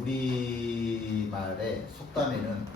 우리말의 속담에는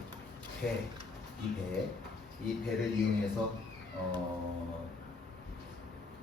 이 배를 이용해서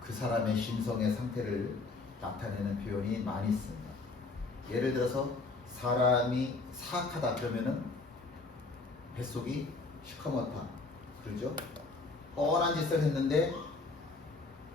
그 사람의 심성의 상태를 나타내는 표현이 많이 있습니다. 예를 들어서 사람이 사악하다 그러면은 뱃속이 시커멓다 그러죠. 뻔한 짓을 했는데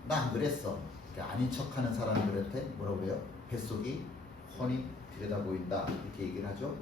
나 안 그랬어. 아닌 척하는 사람들한테 뭐라고 해요? 뱃속이 훤히 들여다 보인다 이렇게 얘기를 하죠.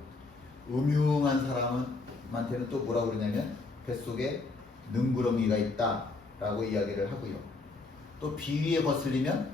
음흉한 사람한테는 또 뭐라고 그러냐면 뱃속에 능구렁이가 있다 라고 이야기를 하고요. 또 비위에 거슬리면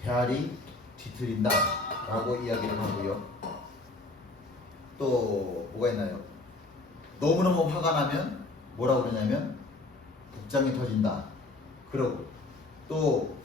배알이 뒤틀린다 라고 이야기를 하고요. 또 뭐가 있나요? 너무너무 화가 나면 뭐라고 그러냐면 복장이 터진다 그러고, 또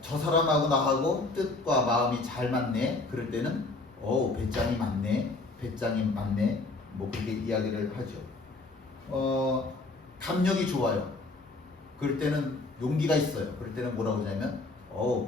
저 사람하고 나하고 뜻과 마음이 잘 맞네 그럴 때는 배짱이 맞네 뭐 그렇게 이야기를 하죠. 감력이 좋아요 그럴 때는, 용기가 있어요 그럴 때는 뭐라고 하냐면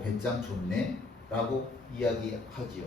배짱 좋네 라고 이야기하지요.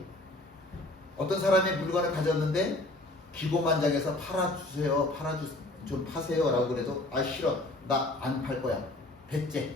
어떤 사람이 물건을 가졌는데 기고만장해서 팔아주세요 좀 파세요 라고 그래도 싫어 나 안 팔 거야 배째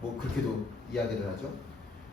뭐 그렇게도 이야기를 하죠.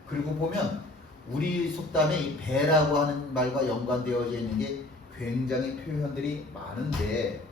그리고 보면 우리 속담에 이 배라고 하는 말과 연관되어져 있는 게 굉장히 표현들이 많은데,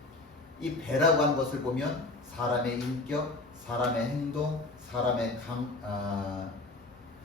이 배라고 하는 것을 보면 사람의 인격, 사람의 행동, 사람의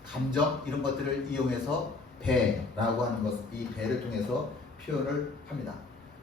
감정 이런 것들을 이용해서 배라고 하는 것, 이 배를 통해서 표현을 합니다.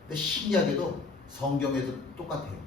근데 신기하게도 성경에도 똑같아요.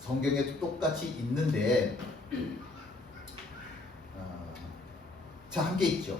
성경에도 똑같이 있는데 자, 함께 읽죠.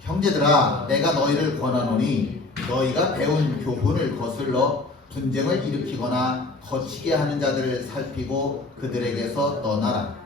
형제들아, 내가 너희를 권하노니 너희가 배운 교훈을 거슬러 분쟁을 일으키거나 거치게 하는 자들을 살피고 그들에게서 떠나라.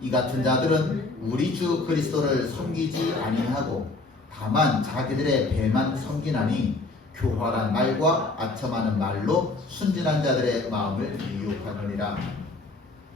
이 같은 자들은 우리 주 그리스도를 섬기지 아니하고 다만 자기들의 배만 섬기나니 교활한 말과 아첨하는 말로 순진한 자들의 마음을 미혹하느니라.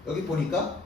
여기 보니까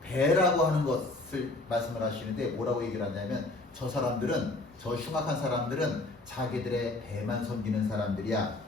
배라고 하는 것을 말씀을 하시는데 뭐라고 얘기를 하냐면 저 흉악한 사람들은 자기들의 배만 섬기는 사람들이야.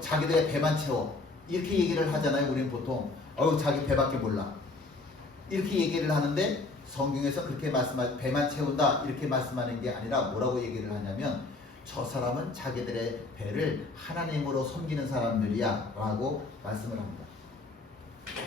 자기들의 배만 채워 이렇게 얘기를 하잖아요. 우리는 보통 자기 배밖에 몰라 이렇게 얘기를 하는데, 성경에서 그렇게 배만 채운다 이렇게 말씀하는 게 아니라 뭐라고 얘기를 하냐면 저 사람은 자기들의 배를 하나님으로 섬기는 사람들이야 라고 말씀을 합니다.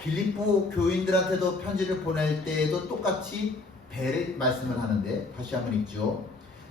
빌립보 교인들한테도 편지를 보낼 때에도 똑같이 배를 말씀을 하는데, 다시 한번 읽죠.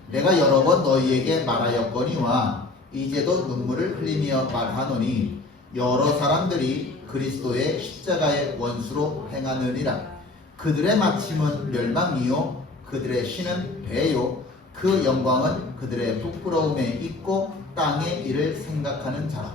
내가 여러 번 너희에게 말하였거니와 이제도 눈물을 흘리며 말하노니 여러 사람들이 그리스도의 십자가의 원수로 행하느니라. 그들의 마침은 멸망이요 그들의 신은 배요 그 영광은 그들의 부끄러움에 있고 땅의 일을 생각하는 자라.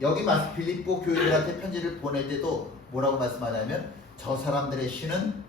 여기 빌립보 교인들한테 편지를 보낼 때도 뭐라고 말씀하냐면 저 사람들의 신은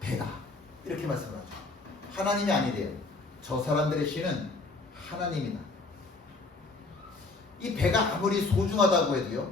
배다 이렇게 말씀을 하죠. 하나님이 아니래요. 저 사람들의 신은 하나님이다. 이 배가 아무리 소중하다고 해도요,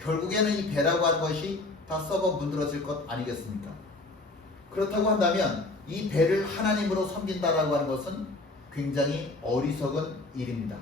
결국에는 이 배라고 하는 것이 다 썩어 문드러질 것 아니겠습니까? 그렇다고 한다면 이 배를 하나님으로 섬긴다라고 하는 것은 굉장히 어리석은 일입니다.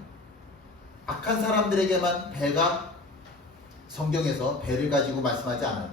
악한 사람들에게만 배가 성경에서 배를 가지고 말씀하지 않아요.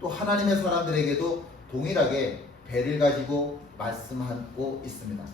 또 하나님의 사람들에게도 동일하게 배를 가지고 말씀하고 있습니다.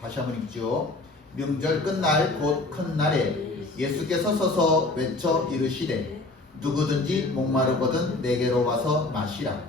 다시 한번 읽죠. 명절 끝날 곧 큰 날에 예수께서 서서 외쳐 이르시되 누구든지 목마르거든 내게로 와서 마시라.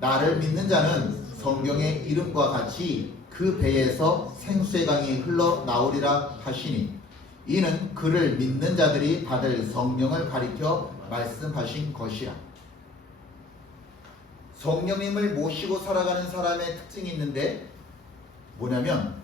나를 믿는 자는 성경의 이름과 같이 그 배에서 생수의 강이 흘러나오리라 하시니 이는 그를 믿는 자들이 받을 성령을 가리켜 말씀하신 것이라. 성령님을 모시고 살아가는 사람의 특징이 있는데 뭐냐면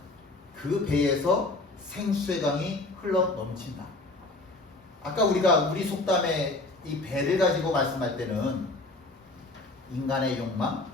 그 배에서 생수의 강이 흘러 넘친다. 아까 우리 속담에 이 배를 가지고 말씀할 때는 인간의 욕망,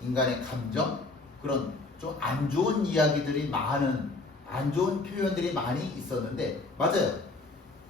인간의 감정, 그런 좀 안 좋은 이야기들이 많은, 안 좋은 표현들이 많이 있었는데, 맞아요.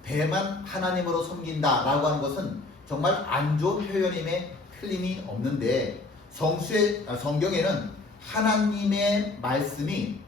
배만 하나님으로 섬긴다라고 하는 것은 정말 안 좋은 표현임에 틀림이 없는데, 성경에는 하나님의 말씀이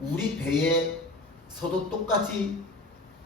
우리 배에 서도 똑같이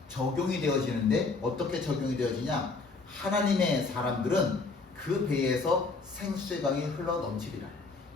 적용이 되어지는데 어떻게 적용이 되어지냐? 하나님의 사람들은 그 배에서 생수의 강이 흘러 넘치리라.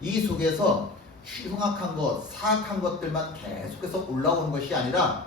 이 속에서 흉악한 것, 사악한 것들만 계속해서 올라오는 것이 아니라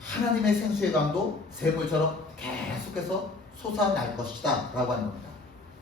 하나님의 생수의 강도 샘물처럼 계속해서 솟아날 것이다 라고 하는 겁니다.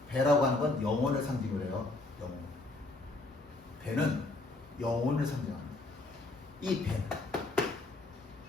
배라고 하는 건 영혼을 상징을 해요. 영혼. 배는 영혼을 상징합니다. 이 배는.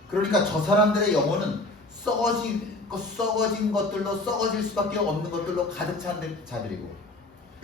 그러니까 저 사람들의 영혼은 썩어진 것들로, 썩어질 수밖에 없는 것들로 가득 찬 자들이고,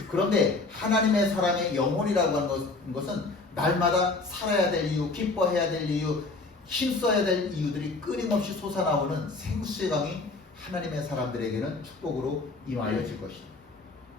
그런데 하나님의 사람의 영혼이라고 하는 것은 날마다 살아야 될 이유, 기뻐해야 될 이유, 힘써야 될 이유들이 끊임없이 솟아나오는 생수의 강이 하나님의 사람들에게는 축복으로 임하여질 것이다.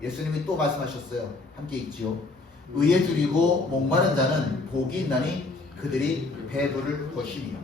예수님이 또 말씀하셨어요. 함께 읽지요. 의에 줄이고 목마른 자는 복이 있나니 그들이 배부를 것이며.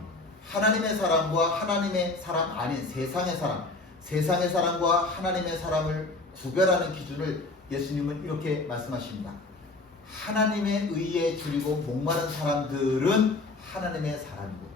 하나님의 사람과 하나님의 사람 아닌 세상의 사람, 세상의 사람과 하나님의 사람을 구별하는 기준을 예수님은 이렇게 말씀하십니다. 하나님의 의에 줄이고 목마른 사람들은 하나님의 사람이고,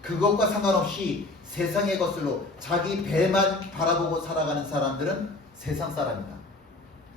그것과 상관없이 세상의 것으로 자기 배만 바라보고 살아가는 사람들은 세상 사람이다.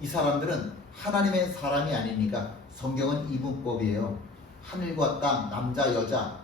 이 사람들은 하나님의 사람이 아니니까 성경은 이분법이에요. 하늘과 땅, 남자, 여자,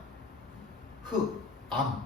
흑, 암,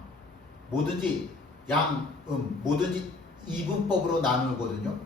뭐든지 양, 뭐든지 이분법으로 나누거든요.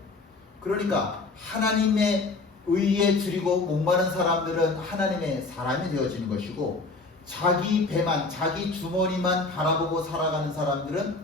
그러니까 하나님의 의에 줄이고 목마른 사람들은 하나님의 사람이 되어지는 것이고, 자기 배만, 자기 주머니만 바라보고 살아가는 사람들은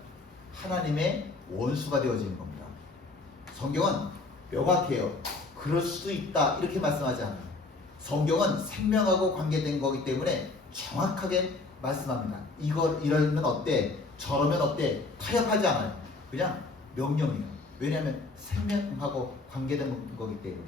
하나님의 원수가 되어지는 겁니다. 성경은 명확해요. 그럴 수 있다 이렇게 말씀하지 않아요. 성경은 생명하고 관계된 거기 때문에 정확하게 말씀합니다. 이러면 어때? 저러면 어때? 타협하지 않아요. 그냥 명령이에요. 왜냐하면 생명하고 관계된 거기 때문에.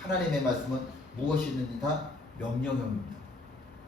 하나님의 말씀은 무엇이든지 다 명령형입니다.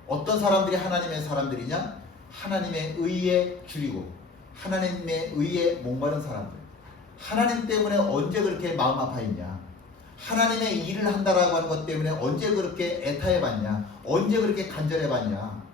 어떤 사람들이 하나님의 사람들이냐? 하나님의 의에 줄이고 하나님의 의에 목마른 사람들. 하나님 때문에 언제 그렇게 마음 아파했냐? 하나님의 일을 한다라고 하는 것 때문에 언제 그렇게 애타해봤냐? 언제 그렇게 간절해봤냐?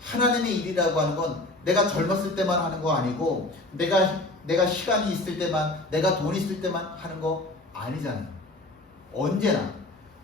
하나님의 일이라고 하는 건 내가 젊었을 때만 하는 거 아니고, 내가 시간이 있을 때만, 내가 돈이 있을 때만 하는 거 아니잖아요.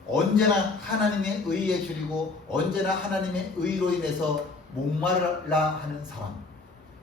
언제나 하나님의 의에 줄이고 언제나 하나님의 의로 인해서 목마르라 하는 사람,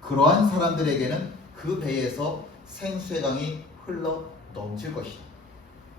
그러한 사람들에게는 그 배에서 생수의 강이 흘러 넘칠 것이다.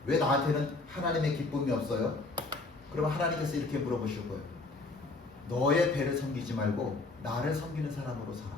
왜 나한테는 하나님의 기쁨이 없어요? 그럼 하나님께서 이렇게 물어보실 거예요. 너의 배를 섬기지 말고 나를 섬기는 사람으로 살아.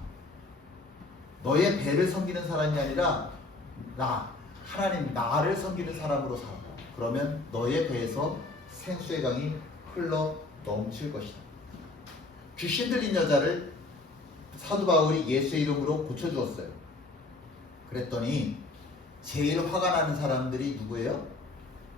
너의 배를 섬기는 사람이 아니라 하나님 나를 섬기는 사람으로 살아. 그러면 너의 배에서 생수의 강이 흘러 넘칠 것이다. 귀신 들린 여자를 사도 바울이 예수의 이름으로 고쳐주었어요. 그랬더니 제일 화가 나는 사람들이 누구예요?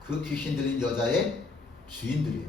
그 귀신 들린 여자의 주인들이에요.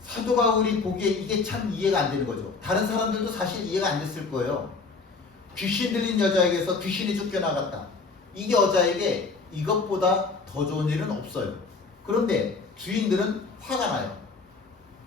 사도 바울이 보기에 이게 참 이해가 안 되는 거죠. 다른 사람들도 사실 이해가 안 됐을 거예요. 귀신 들린 여자에게서 귀신이 쫓겨나갔다. 이 여자에게 이것보다 더 좋은 일은 없어요. 그런데 주인들은 화가 나요.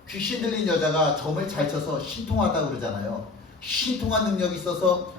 귀신 들린 여자가 점을 잘 쳐서 신통하다고 그러잖아요. 신통한 능력이 있어서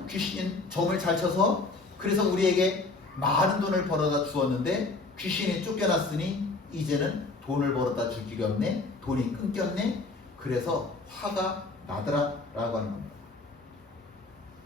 점을 잘 쳐서 그래서 우리에게 많은 돈을 벌어다 주었는데 귀신이 쫓겨났으니 이제는 돈을 벌어다 줄 길이 없네. 돈이 끊겼네. 그래서 화가 나더라 라고 하는 겁니다.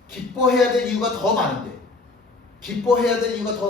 기뻐해야 될 이유가 더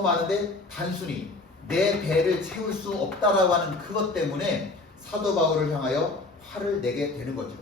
많은데 단순히 내 배를 채울 수 없다라고 하는 그것 때문에 사도 바울을 향하여 화를 내게 되는 거죠.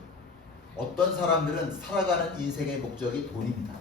어떤 사람들은 살아가는 인생의 목적이 돈입니다.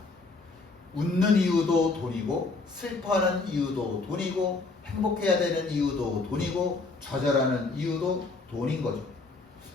웃는 이유도 돈이고, 슬퍼하는 이유도 돈이고, 행복해야 되는 이유도 돈이고, 좌절하는 이유도 돈인 거죠.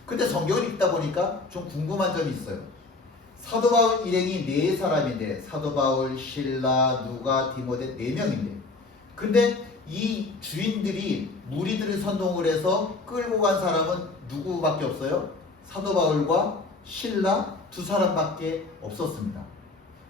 근데 성경을 읽다 보니까 좀 궁금한 점이 있어요. 사도 바울 일행이 4사람인데 사도 바울, 실라, 누가, 디모데 4명인데, 근데 이 주인들이 무리들을 선동을 해서 끌고 간 사람은 누구밖에 없어요? 사도 바울과 실라 2사람밖에 없었습니다.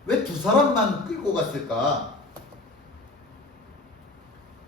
왜 2사람만 끌고 갔을까?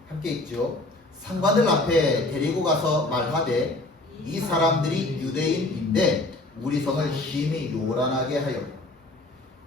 함께 읽죠. 상관들 앞에 데리고 가서 말하되 이 사람들이 유대인인데 우리 성을 심히 요란하게 하여.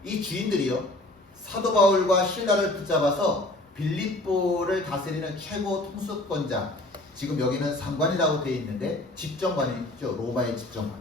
이 주인들이요, 사도 바울과 실라를 붙잡아서 빌립보를 다스리는 최고 통수권자, 지금 여기는 상관이라고 되어 있는데 집정관이죠. 로마의 집정관.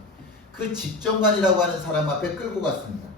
그 집정관이라고 하는 사람 앞에 끌고 갔습니다.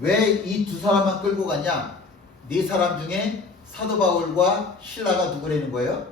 왜 이 두 사람만 끌고 갔냐? 네 사람 중에 사도 바울과 실라가 누구라는 거예요?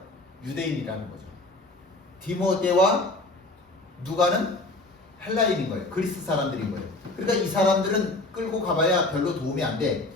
유대인이라는 거죠. 디모데와 누가는 헬라인인 거예요. 그리스 사람들인 거예요. 그러니까 이 사람들은 끌고 가봐야 별로 도움이 안 돼.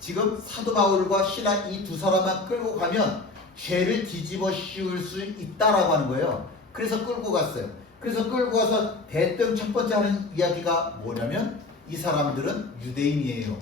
지금 사도 바울과 실라 이 두 사람만 끌고 가면 죄를 뒤집어 씌울 수 있다라고 하는 거예요. 그래서 끌고 갔어요. 그래서 끌고 가서 대뜸 첫 번째 하는 이야기가 뭐냐면 이 사람들은 유대인이에요.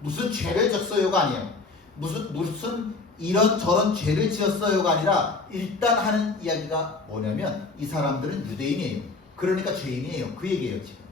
무슨 죄를 졌어요가 아니에요. 무슨 이런저런 죄를 지었어요가 아니라 일단 하는 이야기가 뭐냐면 이 사람들은 유대인이에요. 그러니까 죄인이에요. 그 얘기예요 지금.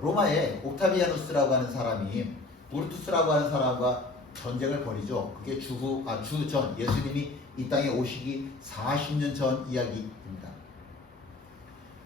로마에 옥타비아누스라고 하는 사람이 브루투스라고 하는 사람과 전쟁을 벌이죠. 그게 주전 예수님이 이 땅에 오시기 40년 전 이야기입니다.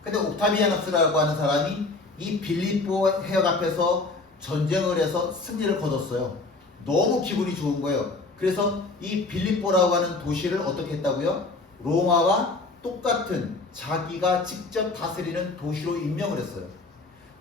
근데 옥타비아누스라고 하는 사람이 이 빌립보 해역 앞에서 전쟁을 해서 승리를 거뒀어요. 너무 기분이 좋은 거예요. 그래서 이 빌립보라고 하는 도시를 어떻게 했다고요? 로마와 똑같은 자기가 직접 다스리는 도시로 임명을 했어요.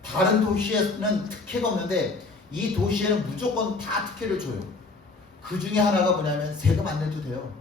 다른 도시에는 특혜가 없는데 이 도시에는 무조건 다 특혜를 줘요. 그 중에 하나가 뭐냐면 세금 안 내도 돼요.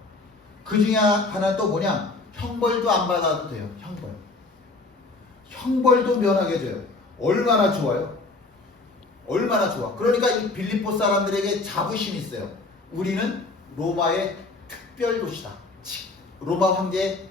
그 중에 하나는 또 뭐냐? 형벌도 안 받아도 돼요. 형벌도 면하게 돼요. 얼마나 좋아요? 얼마나 좋아. 그러니까 이 빌립보 사람들에게 자부심이 있어요. 우리는 로마의 특별 도시다. 로마 황제의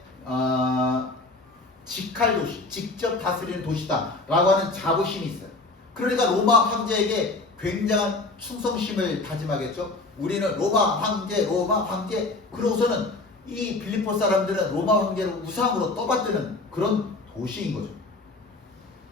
직할 도시, 직접 다스리는 도시다 라고 하는 자부심이 있어요. 그러니까 로마 황제에게 굉장한 충성심을 다짐하겠죠. 우리는 로마 황제. 그러고서는 이 빌립보 사람들은 로마 황제를 우상으로 떠받드는 그런 도시인 거죠.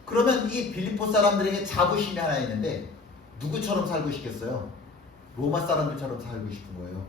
그러면 이 빌립보 사람들에게 자부심이 하나 있는데 누구처럼 살고 싶겠어요? 로마 사람들처럼 살고 싶은 거예요.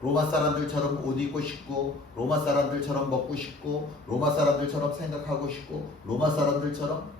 로마 사람들처럼 옷 입고 싶고, 로마 사람들처럼 먹고 싶고, 로마 사람들처럼 생각하고 싶고, 로마 사람들처럼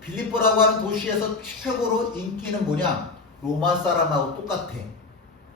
빌립보라고 하는 도시에서 최고로 인기는 뭐냐? 로마 사람하고 똑같아.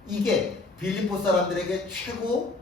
이게 빌립보 사람들에게 최고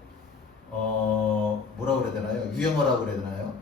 뭐라고 그래야 되나요? 유행어라고 그래야 되나요?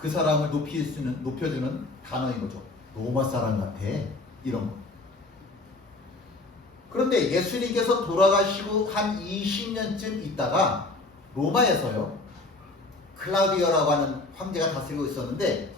그 사람을 높여주는 단어인 거죠. 로마 사람 같아. 이런 거. 그런데 예수님께서 돌아가시고 한 20년쯤 있다가 로마에서요, 클라우디오라고 하는 황제가 다스리고 있었는데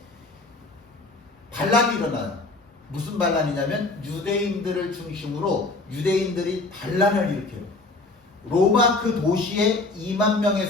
반란이 일어나요. 무슨 반란이냐면 유대인들을 중심으로 유대인들이 반란을 일으켜요. 로마 그 도시에 2만 명의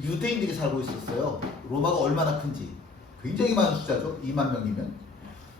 유대인들이 살고 있었어요. 로마가 얼마나 큰지 굉장히 많은 숫자죠. 2만 명이면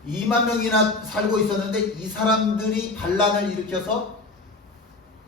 2만 명이나 살고 있었는데 이 사람들이 반란을 일으켜서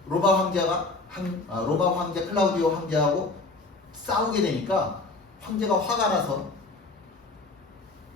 로마 황제 클라우디오 황제하고 싸우게 되니까 황제가 화가 나서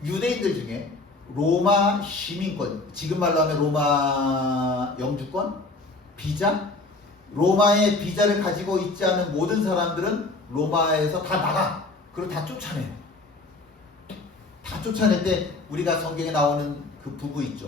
유대인들 중에 로마 시민권, 지금 말로 하면 로마 영주권, 비자, 로마의 비자를 가지고 있지 않은 모든 사람들은 로마에서 다 나가. 그리고 다 쫓아내요. 다 쫓아낼 때 우리가 성경에 나오는 그 부부 있죠.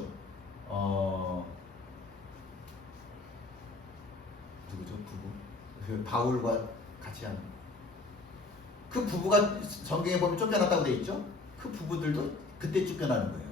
누구죠? 부부? 그 바울과 같이 하는 그 부부가 성경에 보면 쫓겨났다고 돼 있죠. 그 부부들도 그때 쫓겨나는 거예요.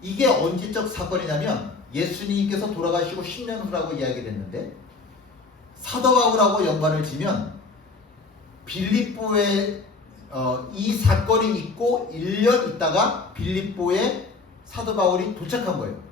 이게 언제적 사건이냐면 예수님께서 돌아가시고 10년 후라고 이야기를 했는데 사도 바울하고 연관을 지면 빌립보에 이 사건이 있고 1년 있다가 빌립보에 사도 바울이 도착한 거예요.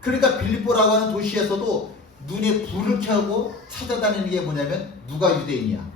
그러니까 빌립보라고 하는 도시에서도 눈에 불을 켜고 찾아다니는 게 뭐냐면 누가 유대인이야?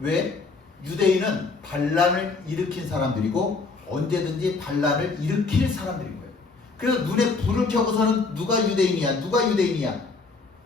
왜? 유대인은 반란을 일으킨 사람들이고 언제든지 반란을 일으킬 사람들인 거예요. 그래서 눈에 불을 켜고서는 누가 유대인이야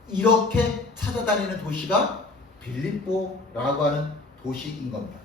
이렇게 찾아다니는 도시가 빌립보라고 하는 도시인 겁니다.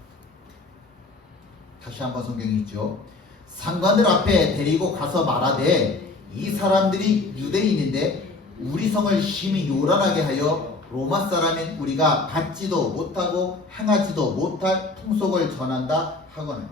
다시 한번 성경이 있죠. 상관들 앞에 데리고 가서 말하되 이 사람들이 유대인인데 우리 성을 심히 요란하게 하여 로마 사람인 우리가 받지도 못하고 행하지도 못할 풍속을 전한다 하거늘.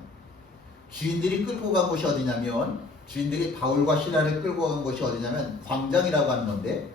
주인들이 끌고 간 곳이 어디냐면, 주인들이 바울과 실라를 끌고 간 곳이 어디냐면 광장이라고 하는 건데,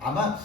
아마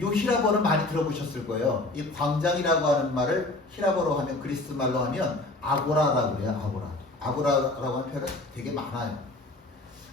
요 히라버를 많이 들어보셨을 거예요. 이 광장이라고 하는 말을 히라버로 하면, 그리스 말로 하면 아고라라고 해요. 아고라라고 하는 표현은 되게 많아요.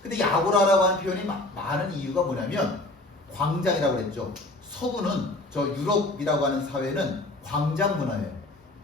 근데 이 아고라라고 하는 표현이 많은 이유가 뭐냐면, 광장이라고 그랬죠. 서구는, 저 유럽이라고 하는 사회는 광장 문화예요.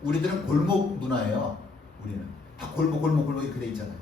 우리들은 골목 문화예요. 우리는 다 골목 이렇게 돼 있잖아요.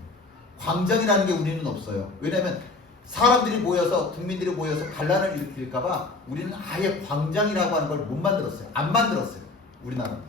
광장이라는 게 우리는 없어요. 왜냐하면 사람들이 모여서, 국민들이 모여서 반란을 일으킬까봐 우리는 아예 광장이라고 하는 걸 못 만들었어요. 안 만들었어요. 우리나라는.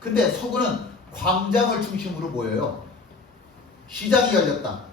근데 서구는 광장을 중심으로 모여요. 시장이 열렸다.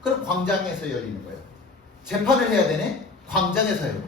그럼 광장에서 열리는 거예요. 재판을 해야 되네? 광장에서 해요.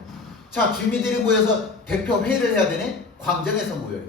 자, 주민들이 모여서 대표 회의를 해야 되네? 광장에서 모여요.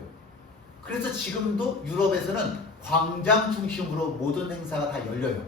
그래서 지금도 유럽에서는 광장 중심으로 모든 행사가 다 열려요.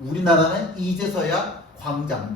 우리나라는 이제서야 광장,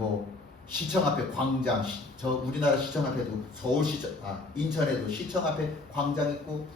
시청 앞에 광장, 우리나라 시청 앞에도 서울시청, 인천에도 시청 앞에 광장 있고,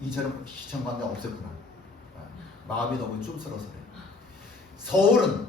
인천은 시청 광장 없었구나. 마음이 너무 쫌스러워서 그래. 서울은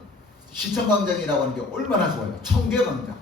시청 광장이라고 하는 게 얼마나 좋아요. 청계 광장.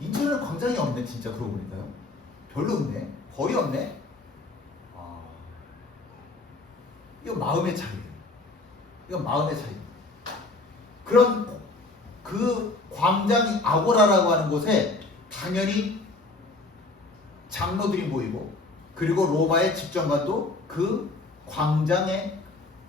인천에는 광장이 없네, 진짜. 그러고 보니까요. 별로 없네. 거의 없네. 이거 마음의 차이예요. 이건 마음의 차이. 그런 그 광장 아고라라고 하는 곳에 당연히 장로들이 모이고, 그리고 로마의 집정관도 그 광장에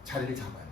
자리를 잡아요.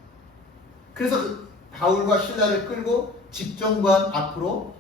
그래서 그 바울과 실라를 끌고 집정관 앞으로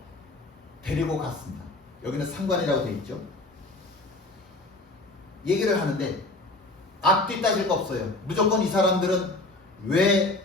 데리고 갔습니다. 여기는 상관이라고 되어 있죠. 얘기를 하는데 앞뒤 따질 거 없어요. 무조건 이 사람들은 왜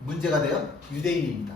문제가 돼요? 유대인입니다.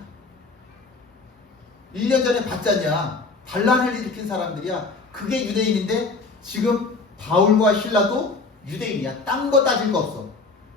1년 전에 봤잖냐. 반란을 일으킨 사람들이야. 그게 유대인인데 지금 바울과 실라도 유대인이야. 딴 거 따질 거 없어.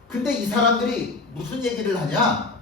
근데 이 사람들이 무슨 얘기를 하냐?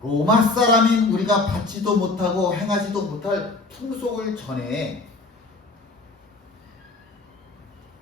로마 사람인 우리가 받지도 못하고 행하지도 못할 풍속을 전해.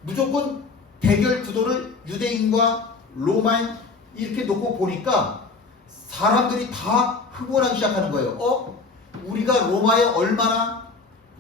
무조건 대결 구도를 유대인과 로마인 이렇게 놓고 보니까 사람들이 다 흥분하기 시작하는 거예요. 우리가 로마에 얼마나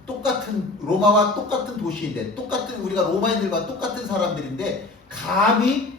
똑같은, 로마와 똑같은 도시인데, 우리가 로마인들과 똑같은 사람들인데 감히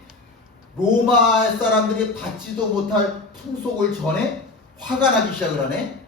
로마 사람들이 받지도 못할 풍속을 전해? 화가 나기 시작을 하네.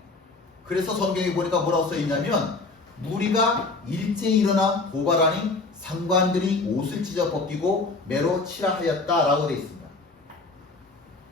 그래서 성경에 보니까 뭐라고 써있냐면, 무리가 일제히 일어나 고발하니 상관들이 옷을 찢어 벗기고 매로 치라 하였다라고 되어 있습니다.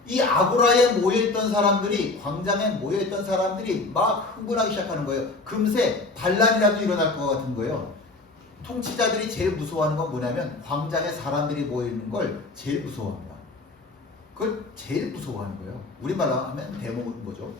이 아고라에 모여있던 사람들이, 광장에 모여있던 사람들이 막 흥분하기 시작하는 거예요. 금세 반란이라도 일어날 것 같은 거예요. 통치자들이 제일 무서워하는 건 뭐냐면, 광장에 사람들이 모이는 걸 제일 무서워합니다. 그걸 제일 무서워하는 거예요. 우리말로 하면 대목은 뭐죠?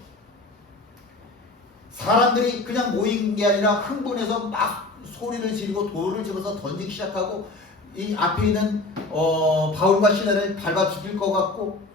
사람들이 그냥 모인 게 아니라 흥분해서 막 소리를 지르고 돌을 집어서 던지기 시작하고, 이 앞에 있는 바울과 실라를 밟아 죽일 것 같고,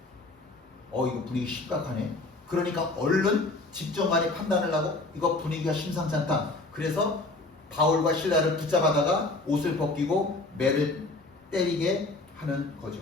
이거 분위기 심각하네. 그러니까 얼른 집정관이 판단을 하고, 이거 분위기가 심상치 않다. 그래서 바울과 실라를 붙잡아다가 옷을 벗기고 매를 때리게 하는 거죠.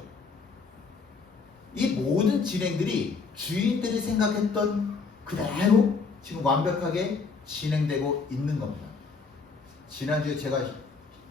이 모든 진행들이 주인들이 생각했던 그대로 지금 완벽하게 진행되고 있는 겁니다. 지난주에 제가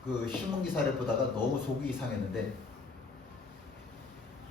그 신문기사를 보다가 너무 속이 상했는데,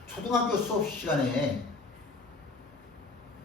초등학교 수업 시간에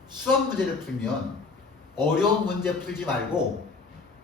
수학 문제를 풀면 어려운 문제 풀지 말고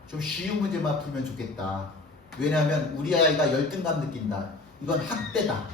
좀 쉬운 문제만 풀면 좋겠다. 왜냐하면 우리 아이가 열등감 느낀다. 이건 학대다.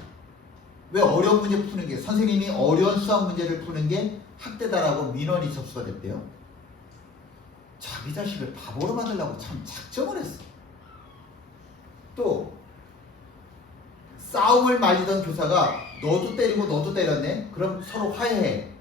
왜 어려운 문제 푸는 게, 선생님이 어려운 수학 문제를 푸는 게 학대다라고 민원이 접수가 됐대요. 자기 자식을 바보로 만들려고 참 작정을 했어. 또 싸움을 말리던 교사가 너도 때리고 너도 때렸네? 그럼 서로 화해해.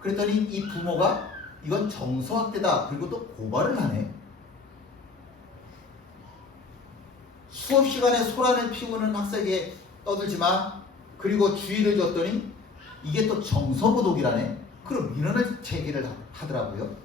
그랬더니 이 부모가 이건 정서학대다. 그리고 또 고발을 하네. 수업 시간에 소란을 피우는 학생에게 떠들지 마. 그리고 주의를 줬더니 이게 또 정서모독이라네. 그럼 민원을 제기를 하더라고요.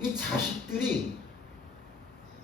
이 자식들이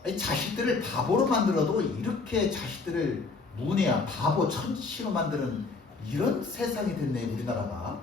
아니, 자식들을 바보로 만들어도 이렇게 자식들을 문외야 바보 천치로 만드는 이런 세상이 됐네 우리나라가.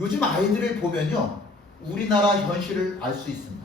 요즘 아이들을 보면요 우리나라 현실을 알 수 있습니다.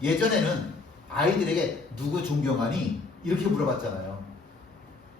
예전에는 아이들에게 누구 존경하니 이렇게 물어봤잖아요.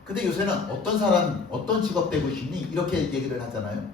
근데 요새는 어떤 사람 어떤 직업 되고 싶니 이렇게 얘기를 하잖아요.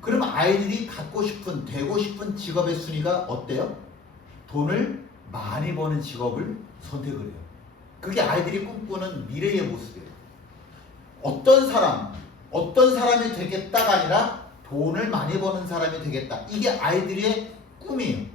그럼 아이들이 갖고 싶은 되고 싶은 직업의 순위가 어때요? 돈을 많이 버는 직업을 선택을 해요. 그게 아이들이 꿈꾸는 미래의 모습이에요. 어떤 사람이 되겠다가 아니라 돈을 많이 버는 사람이 되겠다. 이게 아이들의 꿈이에요.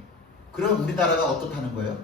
그럼 우리나라가 어떻다는 거예요?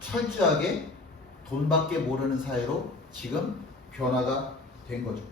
철저하게 돈밖에 모르는 사회로 지금 변화가 된 거죠.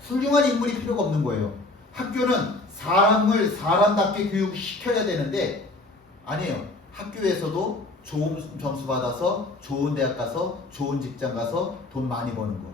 훌륭한 인물이 필요가 없는 거예요. 학교는 사람을 사람답게 교육시켜야 되는데 아니에요. 학교에서도 좋은 점수 받아서 좋은 대학 가서 좋은 직장 가서 돈 많이 버는 거.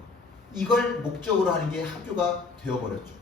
이걸 목적으로 하는 게 학교가 되어버렸죠.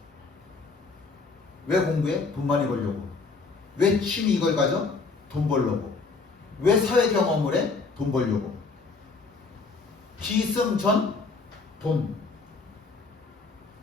왜 공부해? 돈 많이 벌려고. 왜 취미 이걸 가져? 돈 벌려고. 왜 사회 경험을 해? 돈 벌려고. 기승전 돈.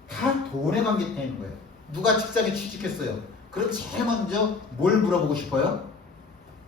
다 돈에 관계되는 거예요. 누가 직장에 취직했어요. 그럼 제일 먼저 뭘 물어보고 싶어요?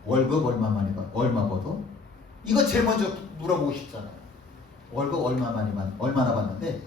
월급 얼마 벌어? 이거 제일 먼저 물어보고 싶잖아요. 월급 얼마나 받는데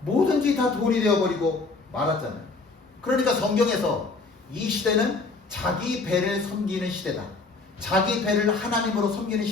뭐든지 다 돈이 되어버리고 말았잖아요. 그러니까 성경에서 이 시대는 자기 배를 섬기는 시대다. 자기 배를 하나님으로 섬기는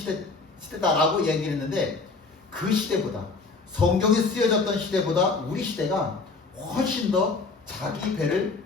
시대다라고 얘기를 했는데 그 시대보다 성경에 쓰여졌던 시대보다 우리 시대가 훨씬 더 자기 배를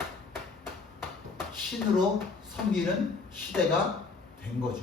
신으로 섬기는 시대가 된 거죠.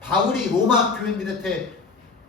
바울이 로마 교인들한테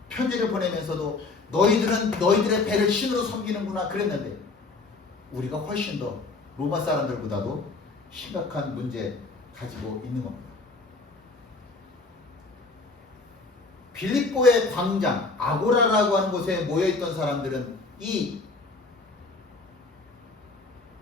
편지를 보내면서도 너희들은 너희들의 배를 신으로 섬기는구나 그랬는데 우리가 훨씬 더 로마 사람들보다도 심각한 문제 가지고 있는 겁니다. 빌립보의 광장 아고라라고 하는 곳에 모여있던 사람들은 이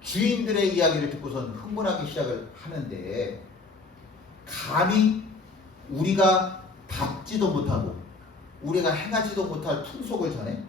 주인들의 이야기를 듣고선 흥분하기 시작을 하는데 감히 우리가 받지도 못하고 우리가 행하지도 못할 풍속을 전해.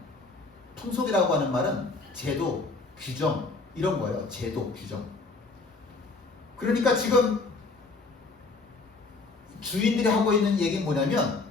풍속이라고 하는 말은 제도, 규정 이런 거예요. 제도, 규정. 그러니까 지금 주인들이 하고 있는 얘기는 뭐냐면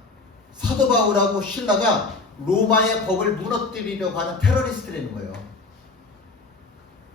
사도 바울하고 신라가 로마의 법을 무너뜨리려고 하는 테러리스트라는 거예요.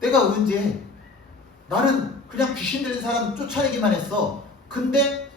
내가 언제 나는 그냥 귀신 들린 사람 쫓아내기만 했어. 근데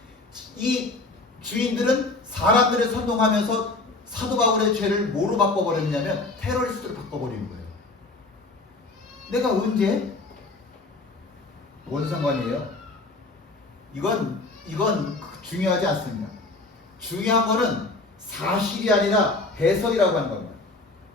이 주인들은 사람들을 선동하면서 사도 바울의 죄를 뭐로 바꿔버렸냐면 테러리스트로 바꿔버리는 거예요. 내가 언제? 뭔 상관이에요? 이건 중요하지 않습니다. 중요한 거는 사실이 아니라 해석이라고 하는 겁니다.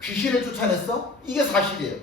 귀신을 쫓아냈어? 이게 사실이에요.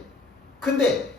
근데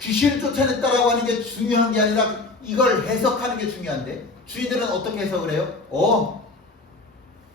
귀신을 쫓아냈다라고 하는 게 중요한 게 아니라 이걸 해석하는 게 중요한데 주인들은 어떻게 해석을 해요?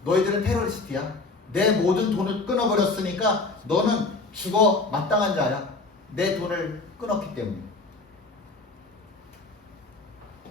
너희들은 테러리스트야. 내 모든 돈을 끊어버렸으니까 너는 죽어 마땅한 자야. 내 돈을 끊었기 때문에.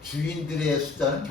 주인들의 숫자는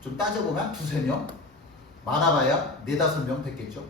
좀 따져보면 2-3명 많아봐야 4-5명 됐겠죠.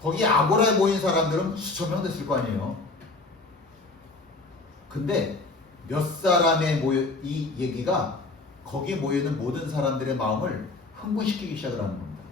거기 아고라에 모인 사람들은 수천 명 됐을 거 아니에요. 근데 몇 사람의 이 얘기가 거기에 모여있는 모든 사람들의 마음을 흥분시키기 시작을 하는 겁니다.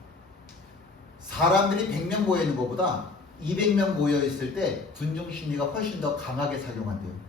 사람들이 100명 모여있는 것보다 200명 모여있을 때 군중심리가 훨씬 더 강하게 작용한대요.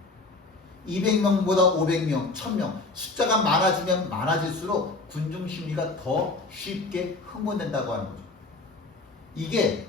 200명보다 500명, 1000명 숫자가 많아지면 많아질수록 군중심리가 더 쉽게 흥분된다고 하는 거죠. 이게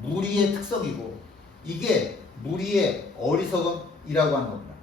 무리의 특성이고 이게 무리의 어리석음이라고 하는 겁니다.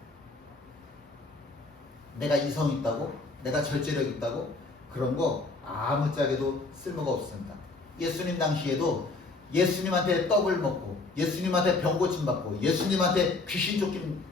내가 이성 있다고? 내가 절제력 있다고? 그런 거 아무짝에도 쓸모가 없습니다. 예수님 당시에도 예수님한테 떡을 먹고 예수님한테 병 고침 받고 예수님한테 귀신 쫓긴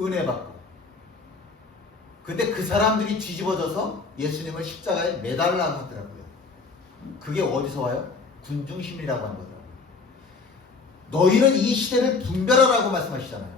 은혜 받고 근데 그 사람들이 뒤집어져서 예수님을 십자가에 매달라고 하더라고요. 그게 어디서 와요? 군중심리라고 하는 거더라고요. 너희는 이 시대를 분별하라고 말씀하시잖아요.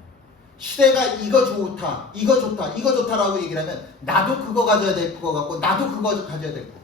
시대가 이거 좋다, 이거 좋다, 이거 좋다라고 얘기를 하면 나도 그거 가져야 될 거 같고 나도 그거 가져야 될 거.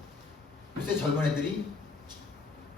요새 젊은 애들이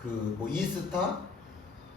그 뭐 인스타,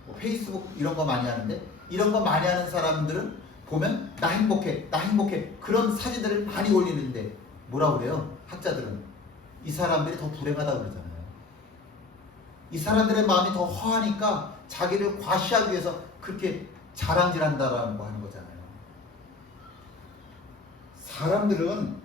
뭐 페이스북 이런 거 많이 하는데 이런 거 많이 하는 사람들은 보면 나 행복해, 나 행복해 그런 사진들을 많이 올리는데 뭐라고 그래요? 학자들은 이 사람들이 더 불행하다고 그러잖아요. 이 사람들의 마음이 더 허하니까 자기를 과시하기 위해서 그렇게 자랑질한다라는 거 하는 거잖아요. 사람들은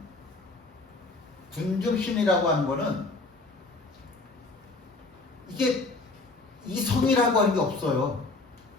군중심이라고 하는 거는 이게 이성이라고 하는 게 없어요.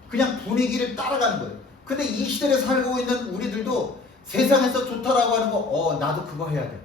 그냥 분위기를 따라가는 거예요. 근데 이 시대에 살고 있는 우리들도 세상에서 좋다라고 하는 거 나도 그거 해야 돼.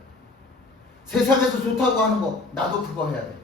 세상에서 좋다고 하는 거 나도 그거 해야 돼.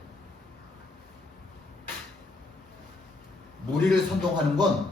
무리를 선동하는 건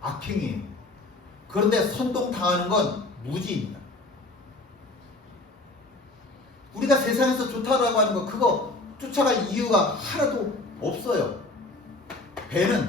악행이에요. 그런데 선동당하는 건 무지입니다. 우리가 세상에서 좋다라고 하는 거 그거 쫓아갈 이유가 하나도 없어요. 배는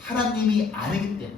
하나님이 아니기 때문에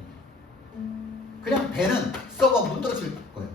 그냥 배는 썩어 문드러질 거예요.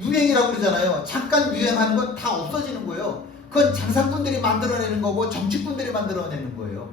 유행이라고 그러잖아요. 잠깐 유행하는 건 다 없어지는 거예요. 그건 장사꾼들이 만들어내는 거고 정치꾼들이 만들어내는 거예요.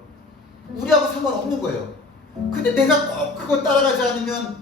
우리하고 상관없는 거예요. 근데 내가 꼭 그거 따라가지 않으면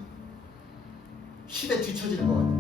시대 뒤처지는 것 같아요.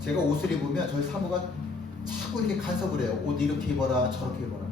제가 옷을 입으면 저희 사모가 자꾸 이렇게 간섭을 해요. 옷 이렇게 입어라 저렇게 입어라.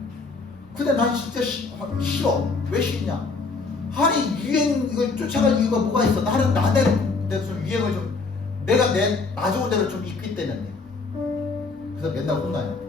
근데 난 진짜 싫어. 왜 싫냐? 아니 유행을 쫓아갈 이유가 뭐가 있어? 나는 나대로 내가 좀 유행을 좀 내가 나 좋은 대로 좀 입기 때문에. 그래서 맨날 혼나요.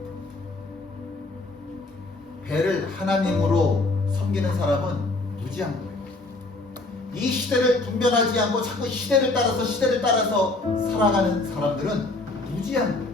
배를 하나님으로 섬기는 사람은 무지한 거예요. 이 시대를 분별하지 않고 자꾸 시대를 따라서 살아가는 사람들은 무지한 거예요.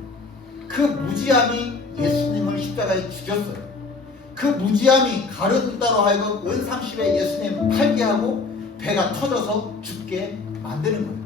그 무지함이 예수님을 십자가에 죽였어요. 그 무지함이 가룟따로 하여금 은삼십에 예수님 팔게 하고 배가 터져서 죽게 만드는 거예요.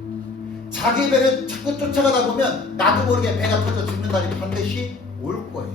자기 배를 자꾸 쫓아가다 보면 나도 모르게 배가 터져 죽는 날이 반드시 올 거예요.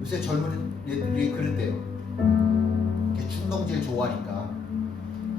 요새 젊은 애들이 그런데요. 이렇게 충동질 좋아하니까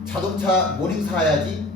자동차 모닝 사야지.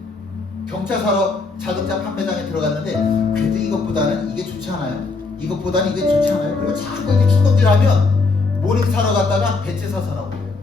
경차 사러 자동차 판매장에 들어갔는데 그래도 이것보다는 이게 좋지 않아요? 이것보다는 이게 좋지 않아요? 그리고 자꾸 이렇게 충동질하면 모닝 사러 갔다가 배째 사서 나오고요.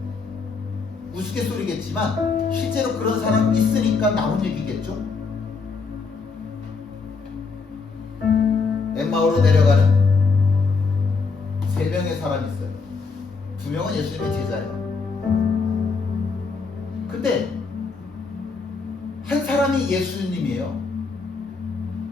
우스갯소리겠지만 실제로 그런 사람 있으니까 나온 얘기겠죠? 엠마오로 내려가는 3명의 사람이 있어요. 2명은 예수님의 제자예요. 근데 한 사람이 예수님이에요.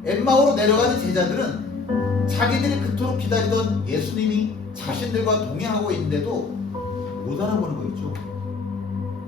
엠마오로 내려가는 제자들은 자기들이 그토록 기다리던 예수님이 자신들과 동행하고 있는데도 못 알아보는 거였죠.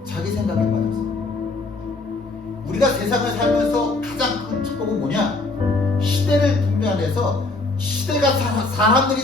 자기 생각에 빠졌어. 우리가 세상을 살면서 가장 큰 축복은 뭐냐? 시대를 분별해서 시대가 사람들이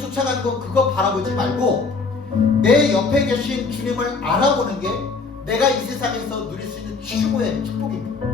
쫓아가는 거 그거 바라보지 말고 내 옆에 계신 주님을 알아보는 게 내가 이 세상에서 누릴 수 있는 최고의 축복입니다.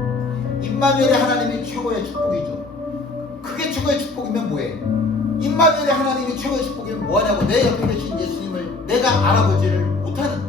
임마누엘의 하나님이 최고의 축복이죠. 그게 최고의 축복이면 뭐예요? 임마누엘의 하나님이 최고의 축복이면 뭐하냐고 내 옆에 계신 예수님을 내가 알아보지를 못하는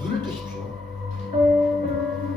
눈을 뜨십시오.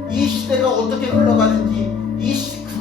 이 시대가 어떻게 흘러가는지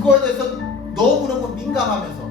그거에 대해서 너무너무 민감하면서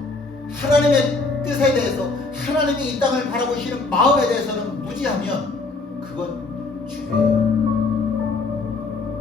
하나님의 뜻에 대해서 하나님이 이 땅을 바라보시는 마음에 대해서는 무지하면 그건 죄예요.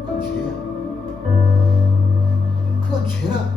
그건 죄야. 그건 죄라.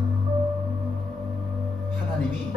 하나님이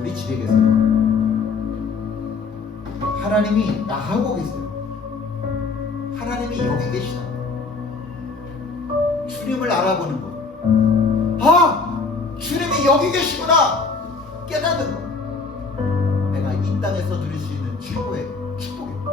우리 집에 계세요. 하나님이 나하고 계세요. 하나님이 여기 계시다. 주님을 알아보는 것. 주님이 여기 계시구나 깨닫는 것. 내가 이 땅에서 누릴 수 있는 최고의 축복입니다.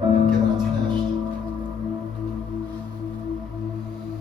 함께 나가 찬양하시죠.